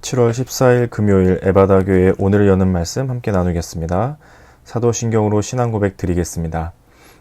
7월 14일 금요일 에바다 교회 오늘 여는 말씀 함께 나누겠습니다. 사도신경으로 신앙 고백 드리겠습니다.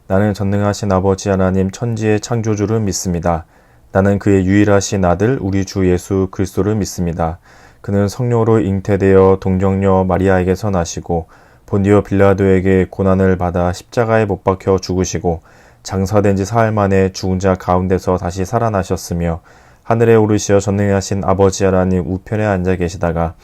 나는 전능하신 아버지 하나님 천지의 창조주를 믿습니다. 나는 그의 유일하신 아들 우리 주 예수 그리스도를 믿습니다. 그는 성령으로 잉태되어 동정녀 마리아에게서 나시고 본디오 빌라도에게 고난을 받아 십자가에 못 박혀 죽으시고 장사된 지 사흘 만에 죽은 자 가운데서 다시 살아나셨으며 하늘에 오르시어 전능하신 아버지 하나님 우편에 앉아 계시다가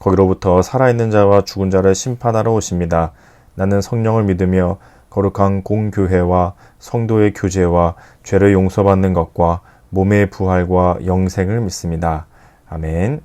거기로부터 살아있는 자와 죽은 자를 심판하러 오십니다. 나는 성령을 믿으며 거룩한 공교회와 성도의 교제와 죄를 용서받는 것과 몸의 부활과 영생을 믿습니다. 아멘.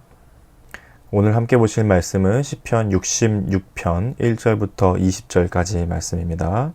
오늘 함께 보실 말씀은 시편 66편 1절부터 20절까지 말씀입니다.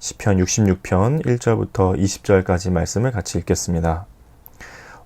시편 66편 1절부터 20절까지 말씀을 같이 읽겠습니다.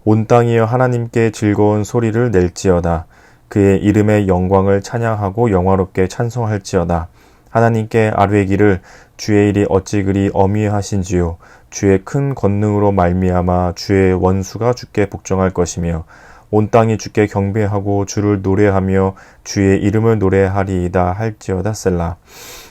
온 땅이여 하나님께 즐거운 소리를 낼지어다. 그의 이름의 영광을 찬양하고 영화롭게 찬송할지어다. 하나님께 아뢰기를 주의 일이 어찌 그리 어미하신지요. 주의 큰 권능으로 말미암아 주의 원수가 주께 복종할 것이며 온 땅이 주께 경배하고 주를 노래하며 주의 이름을 노래하리이다 할지어다 셀라.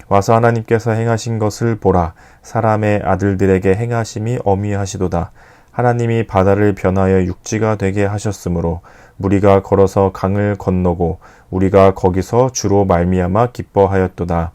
와서 하나님께서 행하신 것을 보라. 사람의 아들들에게 행하심이 어미하시도다. 하나님이 바다를 변하여 육지가 되게 하셨으므로 무리가 걸어서 강을 건너고 우리가 거기서 주로 말미암아 기뻐하였도다.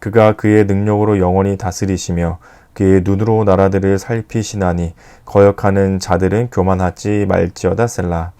그가 그의 능력으로 영원히 다스리시며 그의 눈으로 나라들을 살피시나니 거역하는 자들은 교만하지 말지어다 셀라.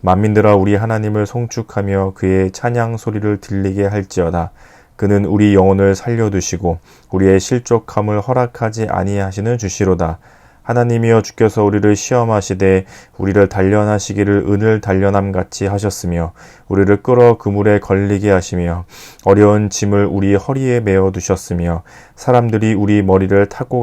만민들아 우리 하나님을 송축하며 그의 찬양 소리를 들리게 할지어다. 그는 우리 영혼을 살려두시고 우리의 실족함을 허락하지 아니하시는 주시로다. 하나님이여 주께서 우리를 시험하시되 우리를 단련하시기를 은을 단련함 같이 하셨으며 우리를 끌어 그물에 걸리게 하시며 어려운 짐을 우리 허리에 메어 두셨으며 사람들이 우리 머리를 타고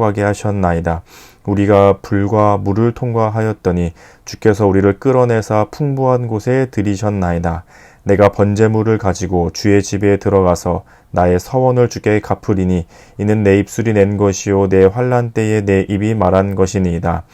가게 하셨나이다. 우리가 불과 물을 통과하였더니 주께서 우리를 끌어내사 풍부한 곳에 들이셨나이다. 내가 번제물을 가지고 주의 집에 들어가서 나의 서원을 주께 갚으리니 이는 내 입술이 낸 것이요 내 환난 때에 내 입이 말한 것이니이다.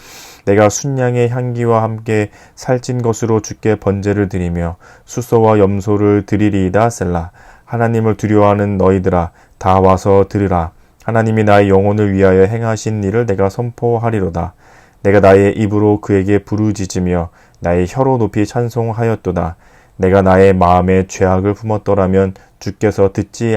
내가 순양의 향기와 함께 살찐 것으로 주께 번제를 드리며 수소와 염소를 드리리이다 셀라. 하나님을 두려워하는 너희들아 다 와서 들으라. 하나님이 나의 영혼을 위하여 행하신 일을 내가 선포하리로다. 내가 나의 입으로 그에게 부르짖으며 나의 혀로 높이 찬송하였도다. 내가 나의 마음에 죄악을 품었더라면 주께서 듣지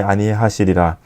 아니하시리라.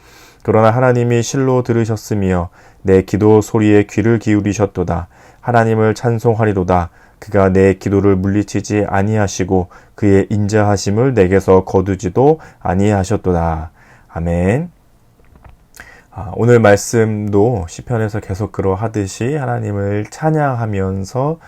그러나 하나님이 실로 들으셨으며 내 기도 소리에 귀를 기울이셨도다. 하나님을 찬송하리로다. 그가 내 기도를 물리치지 아니하시고 그의 인자하심을 내게서 거두지도 아니하셨도다. 아멘. 오늘 말씀도 시편에서 계속 그러하듯이 하나님을 찬양하면서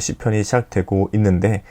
시편이 시작되고 있는데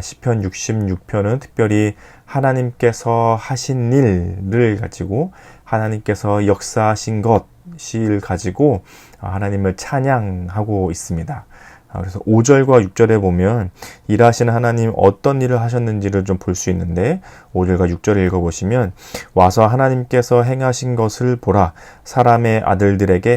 시편 66편은 특별히 하나님께서 하신 일을 가지고 하나님께서 역사하신 것을 가지고 하나님을 찬양하고 있습니다. 그래서 5절과 6절에 보면 일하시는 하나님 어떤 일을 하셨는지를 좀 볼 수 있는데 5절과 6절을 읽어보시면 와서 하나님께서 행하신 것을 보라. 사람의 아들들에게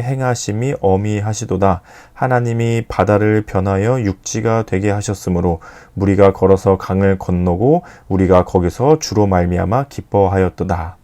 행하심이 어미하시도다. 하나님이 바다를 변하여 육지가 되게 하셨으므로 무리가 걸어서 강을 건너고 우리가 거기서 주로 말미암아 기뻐하였도다.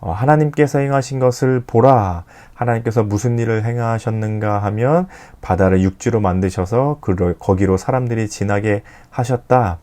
하나님께서 행하신 것을 보라. 하나님께서 무슨 일을 행하셨는가 하면 바다를 육지로 만드셔서 거기로 사람들이 지나게 하셨다.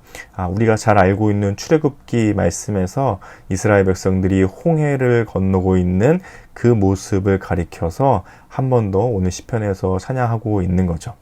우리가 잘 알고 있는 출애굽기 말씀에서 이스라엘 백성들이 홍해를 건너고 있는 그 모습을 가리켜서 한 번 더 오늘 시편에서 찬양하고 있는 거죠.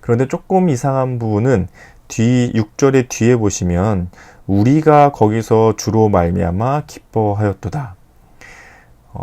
그런데 조금 이상한 부분은 6절의 뒤에 보시면 우리가 거기서 주로 말미암아 기뻐하였도다.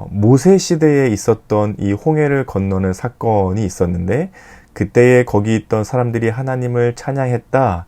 모세 시대에 있었던 이 홍해를 건너는 사건이 있었는데 그때에 거기 있던 사람들이 하나님을 찬양했다.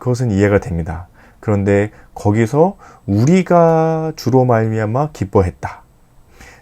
그것은 이해가 됩니다. 그런데 거기서 우리가 주로 말미암아 기뻐했다.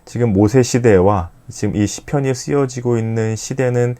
지금 모세 시대와 지금 이 시편이 쓰여지고 있는 시대는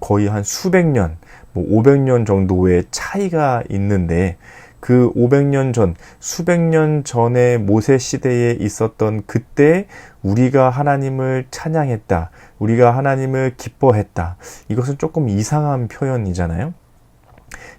거의 한 수백 년, 500년 정도의 차이가 있는데 그 500년 전, 수백 년 전의 모세 시대에 있었던 그때 우리가 하나님을 찬양했다. 우리가 하나님을 기뻐했다. 이것은 조금 이상한 표현이잖아요.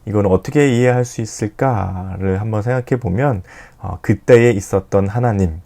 이건 어떻게 이해할 수 있을까를 한번 생각해 보면 그때에 있었던 하나님,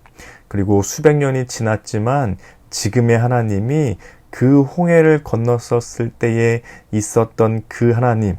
그리고 수백 년이 지났지만 지금의 하나님이 그 홍해를 건넜었을 때에 있었던 그 하나님,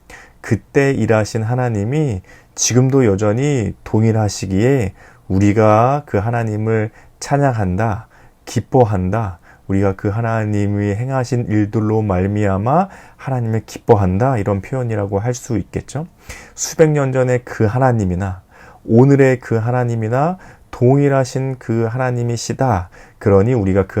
그때 일하신 하나님이 지금도 여전히 동일하시기에 우리가 그 하나님을 찬양한다, 기뻐한다, 우리가 그 하나님이 행하신 일들로 말미암아 하나님을 기뻐한다, 이런 표현이라고 할 수 있겠죠. 수백 년 전의 그 하나님이나 오늘의 그 하나님이나 동일하신 그 하나님이시다. 그러니 우리가 그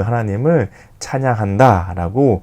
하나님을 찬양한다 라고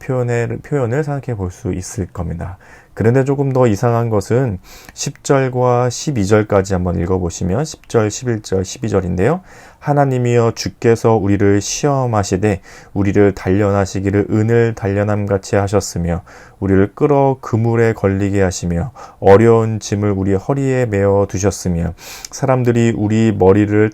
표현을 생각해 볼 수 있을 겁니다. 그런데 조금 더 이상한 것은 10절과 12절까지 한번 읽어보시면 10절, 11절, 12절인데요. 하나님이여 주께서 우리를 시험하시되 우리를 단련하시기를 은을 단련함같이 하셨으며 우리를 끌어 그물에 걸리게 하시며 어려운 짐을 우리 허리에 메어 두셨으며 사람들이 우리 머리를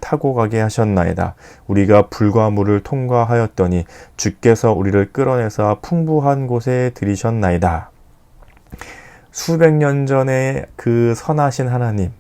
타고 가게 하셨나이다. 우리가 불과 물을 통과하였더니 주께서 우리를 끌어내사 풍부한 곳에 들이셨나이다. 수백 년 전에 그 선하신 하나님,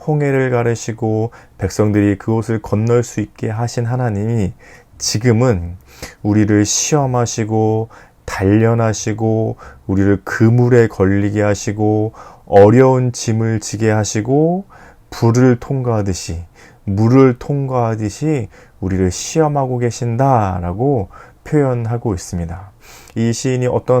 홍해를 가르시고 백성들이 그곳을 건널 수 있게 하신 하나님이 지금은 우리를 시험하시고 단련하시고 우리를 그물에 걸리게 하시고 어려운 짐을 지게 하시고 불을 통과하듯이 물을 통과하듯이 우리를 시험하고 계신다라고 표현하고 있습니다. 이 시인이 어떤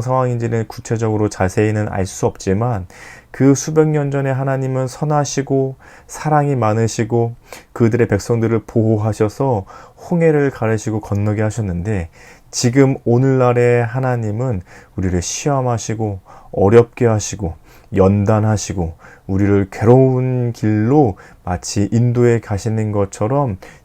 상황인지는 구체적으로 자세히는 알 수 없지만 그 수백 년 전에 하나님은 선하시고 사랑이 많으시고 그들의 백성들을 보호하셔서 홍해를 가르시고 건너게 하셨는데 지금 오늘날의 하나님은 우리를 시험하시고 어렵게 하시고 연단하시고 우리를 괴로운 길로 마치 인도에 가시는 것처럼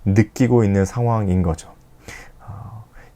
느끼고 있는 상황인 거죠.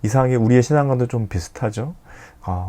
이상하게 우리의 신앙과도 좀 비슷하죠.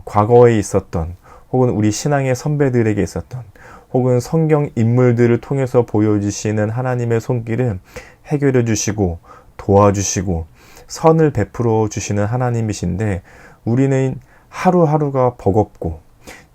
과거에 있었던 혹은 우리 신앙의 선배들에게 있었던 혹은 성경 인물들을 통해서 보여주시는 하나님의 손길은 해결해 주시고 도와주시고 선을 베풀어 주시는 하나님이신데 우리는 하루하루가 버겁고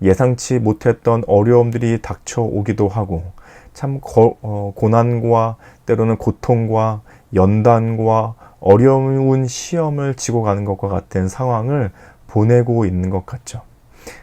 예상치 못했던 어려움들이 닥쳐오기도 하고 참 고난과 때로는 고통과 연단과 어려운 시험을 지고 가는 것과 같은 상황을 보내고 있는 것 같죠.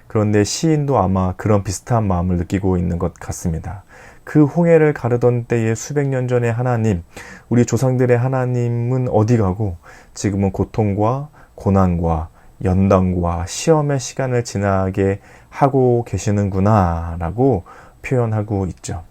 그런데 시인도 아마 그런 비슷한 마음을 느끼고 있는 것 같습니다. 그 홍해를 가르던 때의 수백 년 전의 하나님, 우리 조상들의 하나님은 어디 가고 지금은 고통과 고난과 연단과 시험의 시간을 지나게 하고 계시는구나 라고 표현하고 있죠.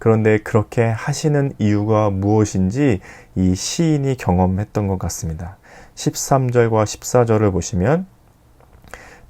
그런데 그렇게 하시는 이유가 무엇인지 이 시인이 경험했던 것 같습니다. 13절과 14절을 보시면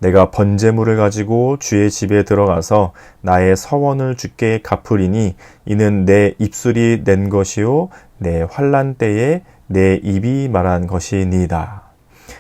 내가 번제물을 가지고 주의 집에 들어가서 나의 서원을 주께 갚으리니 이는 내 입술이 낸 것이요 내 환난 때에 내 입이 말한 것이니이다.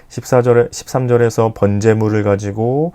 13절에서 번제물을 가지고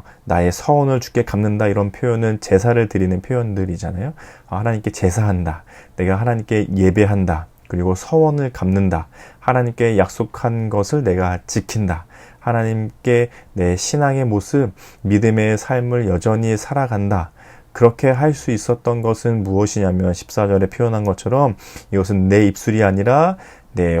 나의 서원을 주께 갚는다 이런 표현은 제사를 드리는 표현들이잖아요. 하나님께 제사한다. 내가 하나님께 예배한다. 그리고 서원을 갚는다. 하나님께 약속한 것을 내가 지킨다. 하나님께 내 신앙의 모습, 믿음의 삶을 여전히 살아간다. 그렇게 할 수 있었던 것은 무엇이냐면 14절에 표현한 것처럼 이것은 내 입술이 아니라 내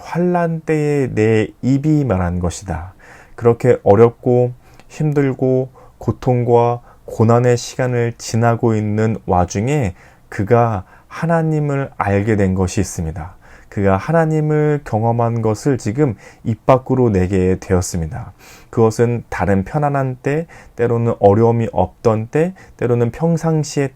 환난 때에 내 입이 말한 것이다. 그렇게 어렵고 힘들고 고통과 고난의 시간을 지나고 있는 와중에 그가 하나님을 알게 된 것이 있습니다. 그가 하나님을 경험한 것을 지금 입 밖으로 내게 되었습니다. 그것은 다른 편안한 때, 때로는 어려움이 없던 때, 때로는 평상시의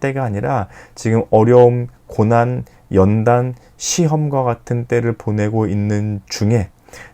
때가 아니라 지금 어려움, 고난, 연단, 시험과 같은 때를 보내고 있는 중에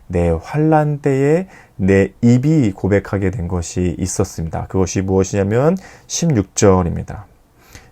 내 환난 때에 내 입이 고백하게 된 것이 있었습니다. 그것이 무엇이냐면 16절입니다.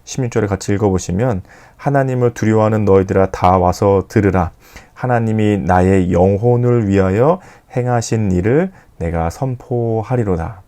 16절을 같이 읽어보시면 하나님을 두려워하는 너희들아 다 와서 들으라. 하나님이 나의 영혼을 위하여 행하신 일을 내가 선포하리로다.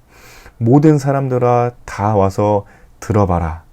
모든 사람들아 다 와서 들어봐라.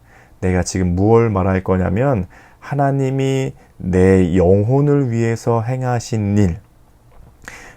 내가 지금 무엇을 말할 거냐면 하나님이 내 영혼을 위해서 행하신 일,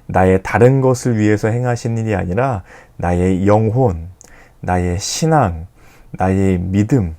나의 다른 것을 위해서 행하신 일이 아니라 나의 영혼, 나의 신앙, 나의 믿음,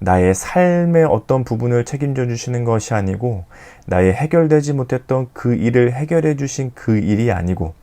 나의 삶의 어떤 부분을 책임져 주시는 것이 아니고, 나의 해결되지 못했던 그 일을 해결해 주신 그 일이 아니고,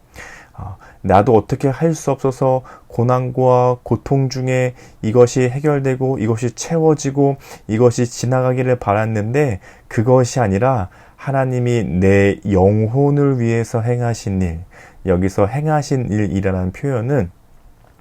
나도 어떻게 할 수 없어서 고난과 고통 중에 이것이 해결되고 이것이 채워지고 이것이 지나가기를 바랐는데, 그것이 아니라 하나님이 내 영혼을 위해서 행하신 일, 여기서 행하신 일이라는 표현은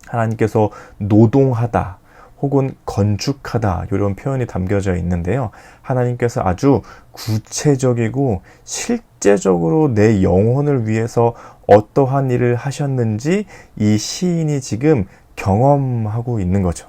하나님께서 노동하다 혹은 건축하다, 이런 표현이 담겨져 있는데요. 하나님께서 아주 구체적이고 실제적으로 내 영혼을 위해서 어떠한 일을 하셨는지 이 시인이 지금 경험하고 있는 거죠.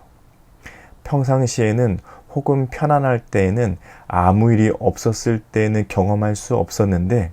평상시에는 혹은 편안할 때에는 아무 일이 없었을 때에는 경험할 수 없었는데,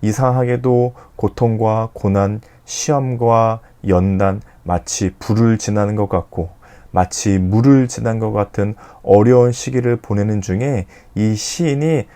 이상하게도 고통과 고난, 시험과 연단, 마치 불을 지나는 것 같고 마치 물을 지난 것 같은 어려운 시기를 보내는 중에 이 시인이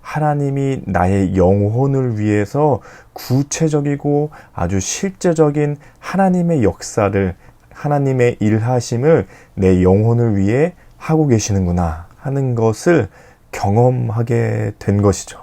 하나님이 나의 영혼을 위해서 구체적이고 아주 실제적인 하나님의 역사를, 하나님의 일하심을 내 영혼을 위해 하고 계시는구나 하는 것을 경험하게 된 것이죠.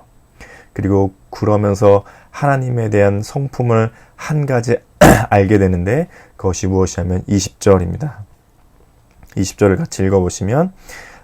그리고 그러면서 하나님에 대한 성품을 한 가지 알게 되는데, 그것이 무엇이냐면 20절입니다. 20절을 같이 읽어보시면,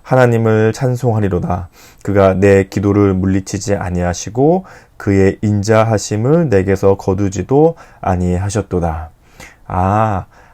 하나님을 찬송하리로다. 그가 내 기도를 물리치지 아니하시고 그의 인자하심을 내게서 거두지도 아니하셨도다.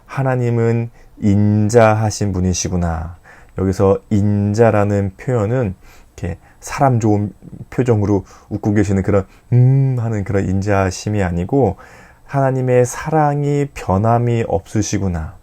하나님은 인자하신 분이시구나. 여기서 인자라는 표현은 이렇게 사람 좋은 표정으로 웃고 계시는 그런 하는 그런 인자하심이 아니고, 하나님의 사랑이 변함이 없으시구나.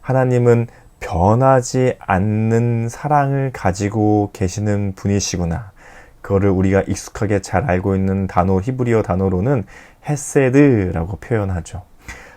하나님은 변하지 않는 사랑을 가지고 계시는 분이시구나. 그거를 우리가 익숙하게 잘 알고 있는 단어, 히브리어 단어로는 헤세드라고 표현하죠.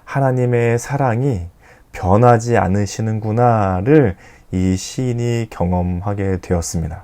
하나님의 사랑이 변하지 않으시는구나를 이 시인이 경험하게 되었습니다.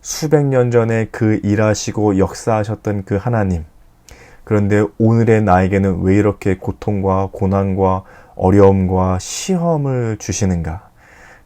수백 년 전에 그 일하시고 역사하셨던 그 하나님, 그런데 오늘의 나에게는 왜 이렇게 고통과 고난과 어려움과 시험을 주시는가?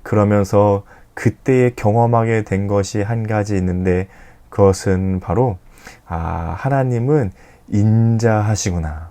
그러면서 그때에 경험하게 된 것이 한 가지 있는데, 그것은 바로 하나님은 인자하시구나.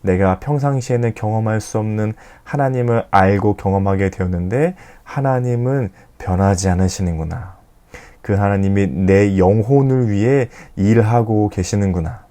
내가 평상시에는 경험할 수 없는 하나님을 알고 경험하게 되었는데, 하나님은 변하지 않으시는구나. 그 하나님이 내 영혼을 위해 일하고 계시는구나.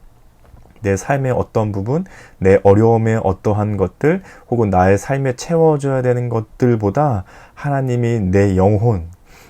내 삶의 어떤 부분, 내 어려움의 어떠한 것들, 혹은 나의 삶에 채워줘야 되는 것들보다 하나님이 내 영혼,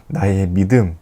나의 믿음,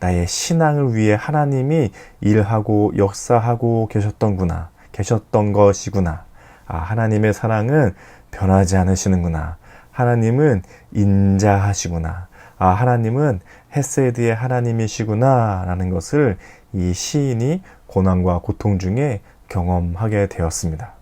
나의 신앙을 위해 하나님이 일하고 역사하고 계셨던 것이구나. 하나님의 사랑은 변하지 않으시는구나. 하나님은 인자하시구나. 하나님은 헤세드의 하나님이시구나 라는 것을 이 시인이 고난과 고통 중에 경험하게 되었습니다.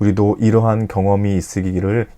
우리도 이러한 경험이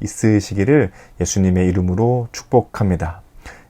있으시기를 예수님의 이름으로 축복합니다.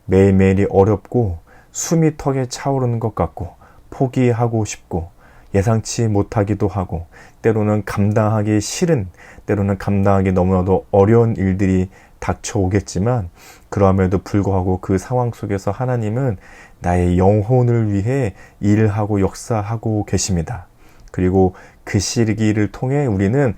매일매일이 어렵고 숨이 턱에 차오르는 것 같고 포기하고 싶고 예상치 못하기도 하고, 때로는 감당하기 싫은, 때로는 감당하기 너무나도 어려운 일들이 닥쳐오겠지만, 그럼에도 불구하고 그 상황 속에서 하나님은 나의 영혼을 위해 일하고 역사하고 계십니다. 그리고 그 시기를 통해 우리는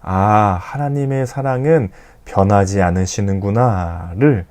하나님의 사랑은 변하지 않으시는구나를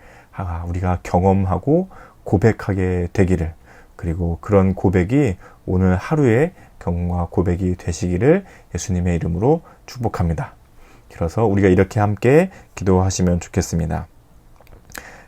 우리가 경험하고 고백하게 되기를, 그리고 그런 고백이 오늘 하루의 경험과 고백이 되시기를 예수님의 이름으로 축복합니다. 그래서 우리가 이렇게 함께 기도하시면 좋겠습니다.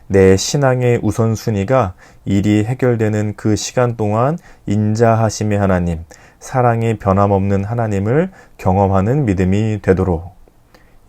내 신앙의 우선순위가 일이 해결되는 그 시간 동안 인자하심의 하나님, 사랑이 변함없는 하나님을 경험하는 믿음이 되도록,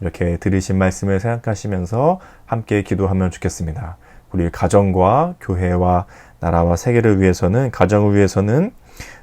이렇게 들으신 말씀을 생각하시면서 함께 기도하면 좋겠습니다. 우리 가정과 교회와 나라와 세계를 위해서는, 가정을 위해서는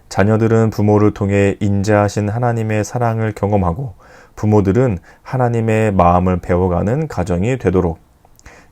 자녀들은 부모를 통해 인자하신 하나님의 사랑을 경험하고, 부모들은 하나님의 마음을 배워가는 가정이 되도록,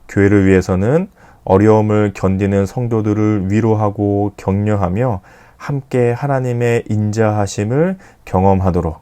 교회를 위해서는 어려움을 견디는 성도들을 위로하고 격려하며 함께 하나님의 인자하심을 경험하도록,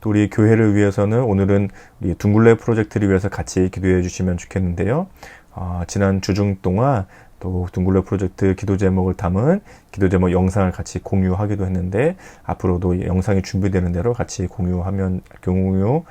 또 우리 교회를 위해서는 오늘은 우리 둥글레 프로젝트를 위해서 같이 기도해 주시면 좋겠는데요. 지난 주중 동안 또 둥글레 프로젝트 기도 제목을 담은 기도 제목 영상을 같이 공유하기도 했는데, 앞으로도 영상이 준비되는 대로 같이 공유하도록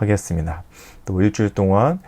하겠습니다. 또 일주일 동안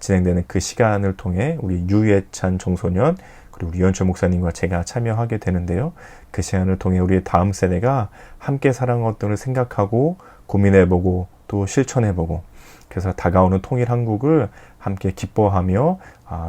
진행되는 그 시간을 통해 우리 유예찬 청소년 그리고 우리 이현철 목사님과 제가 참여하게 되는데요. 그 시간을 통해 우리의 다음 세대가 함께 사랑하는 것들을 생각하고 고민해보고 또 실천해보고, 그래서 다가오는 통일 한국을 함께 기뻐하며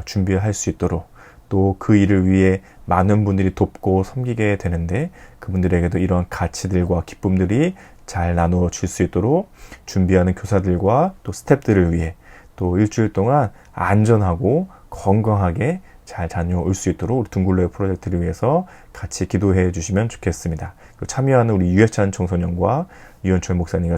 준비할 수 있도록, 또 그 일을 위해 많은 분들이 돕고 섬기게 되는데 그분들에게도 이런 가치들과 기쁨들이 잘 나누어질 수 있도록 준비하는 교사들과 또 스태프들을 위해 또 일주일 동안 안전하고 건강하게 잘 다녀올 수 있도록 우리 둥글레 프로젝트를 위해서 같이 기도해 주시면 좋겠습니다. 그리고 참여하는 우리 유해찬 청소년과 이현철 목사님과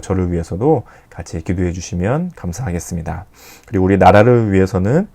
저를 위해서도 같이 기도해 주시면 감사하겠습니다. 그리고 우리 나라를 위해서는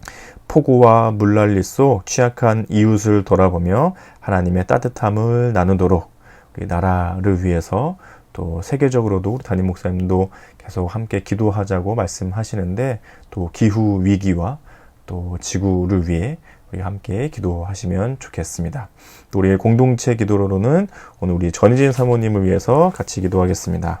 폭우와 물난리 속 취약한 이웃을 돌아보며 하나님의 따뜻함을 나누도록, 우리 나라를 위해서 또 세계적으로도 우리 담임 목사님도 계속 함께 기도하자고 말씀하시는데, 또 기후 위기와 또 지구를 위해 우리 함께 기도하시면 좋겠습니다. 또 우리의 공동체 기도로는 오늘 우리 전희진 사모님을 위해서 같이 기도하겠습니다.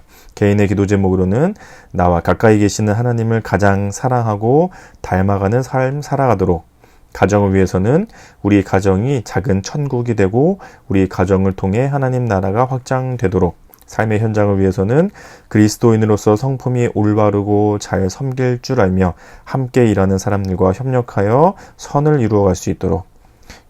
개인의 기도 제목으로는 나와 가까이 계시는 하나님을 가장 사랑하고 닮아가는 삶 살아가도록, 가정을 위해서는 우리 가정이 작은 천국이 되고 우리 가정을 통해 하나님 나라가 확장되도록, 삶의 현장을 위해서는 그리스도인으로서 성품이 올바르고 잘 섬길 줄 알며 함께 일하는 사람들과 협력하여 선을 이루어갈 수 있도록,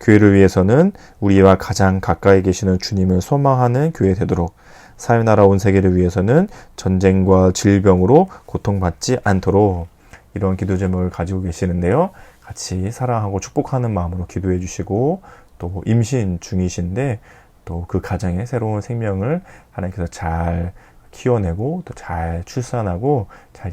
교회를 위해서는 우리와 가장 가까이 계시는 주님을 소망하는 교회 되도록, 사요나라 온 세계를 위해서는 전쟁과 질병으로 고통받지 않도록, 이런 기도 제목을 가지고 계시는데요. 같이 사랑하고 축복하는 마음으로 기도해 주시고, 또 임신 중이신데 또 그 가정의 새로운 생명을 하나님께서 잘 키워내고 또 잘 출산하고 잘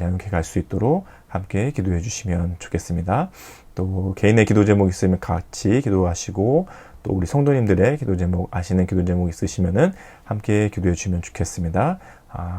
양육해 갈 수 있도록 함께 기도해 주시면 좋겠습니다. 또 개인의 기도 제목 있으면 같이 기도하시고, 또 우리 성도님들의 기도 제목, 아시는 기도 제목 있으시면은 함께 기도해 주시면 좋겠습니다.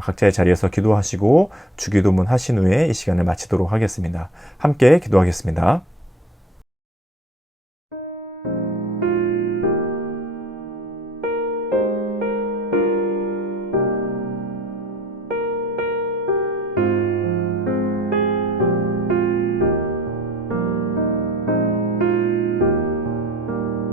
각자의 자리에서 기도하시고 주기도문 하신 후에 이 시간을 마치도록 하겠습니다. 함께 기도하겠습니다.